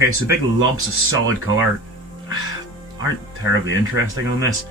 Okay, so big lumps of solid colour aren't terribly interesting on this,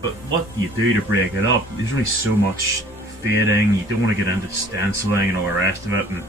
but what do you do to break it up? There's only so much fading, you don't want to get into stenciling and all the rest of it and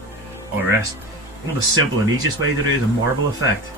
all the rest. One of the simple and easiest way to do is a marble effect.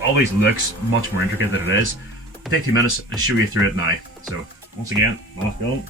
Always looks much more intricate than it is. It'll take 2 minutes and show you through it now. So once again, off going.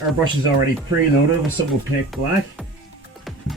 Our brush is already preloaded with some opaque black.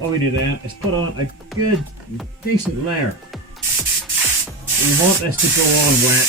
All we do then is put on a good, decent layer. We want this to go on wet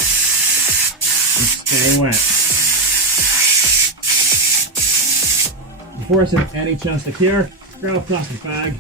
and stay wet. Before it's in any chance to cure, grab a plastic bag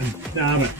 and dab it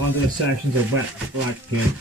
onto the sections of wet black paint.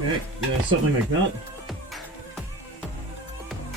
Okay, yeah, something like that.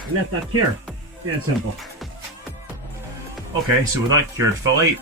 And let that cure. Dead simple. Okay, so without cured fully,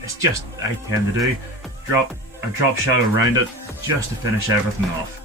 it's just, I tend to do, drop a drop shadow around it just to finish everything off.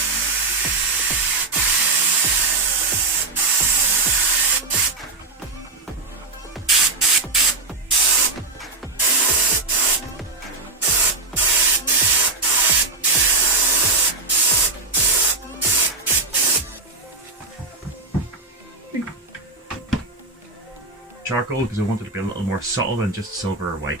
Charcoal because I want it to be a little more subtle than just silver or white.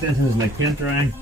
This is like paint drying.